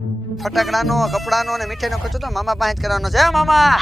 ફટાકડાનો કપડાનો અને મીઠાઈનો ખર્ચો તો મામા પાસે જ કરવાનો છે. મામા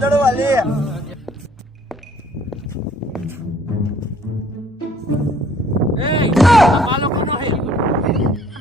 દડવા લે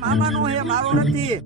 મામાનો હે મારો નથી.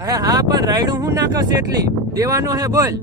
અરે હા પણ રાયડું હું નાખસ એટલી દેવાનો હે બોલ.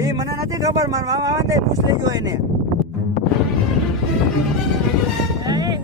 એ મને નથી ખબર, મારા મામા આવે ને પૂછ લેજો એને.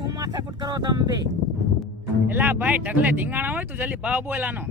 હું માથાકૂટ કરો તમે બે. એલા ભાઈ ઢગલે ધીંગાણા હોય તું જલ્દી ભાવ બોલાનો.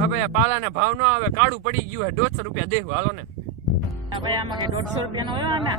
હવે પાલાને ભાવ ન આવે, કાળું પડી ગયું હે. 150 રૂપિયા દેવું હાલો ને. ભાઈ આમાં કે 150 રૂપિયાનો હોય ને,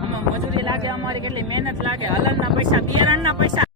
આમાં મજૂરી લાગે, અમારી કેટલી મહેનત લાગે, હલનના પૈસા, બિયારણના પૈસા.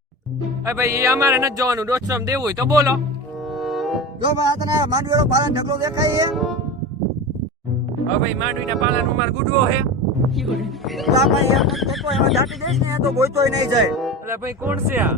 અરે ભાઈ એ અમારે નથી જવાનું, 150 દેવું હોય તો બોલો. જો બા તને માંડવીનો પાલા ઢગલો દેખાય છે. હવે ભાઈ માંડવીના પાલાનું અમાર ગુડવો હે. બા ભાઈ એમ તો એમાં દાટી દઈશ ને તો બોયતોય નહીં જાય. એટલે ભાઈ કોણ છે આ?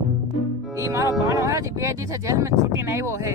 ઈ મારો ભાણો હે, હજી 2 દિવસે જેલમાં છૂટીને આવ્યો હે.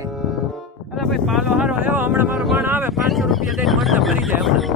અરે ભાઈ પાલો હારો હેવો, હમણાં મારો બાણ આવે 500 રૂપિયા દઈને મરતા ભરી જાય હમણાં.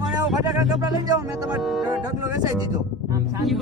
મને આવો ફટાકડા કપડા લઈ જાઓ, મેં તમારો ઢગલો વેચાઈ દીધો. આમ શાંતિ.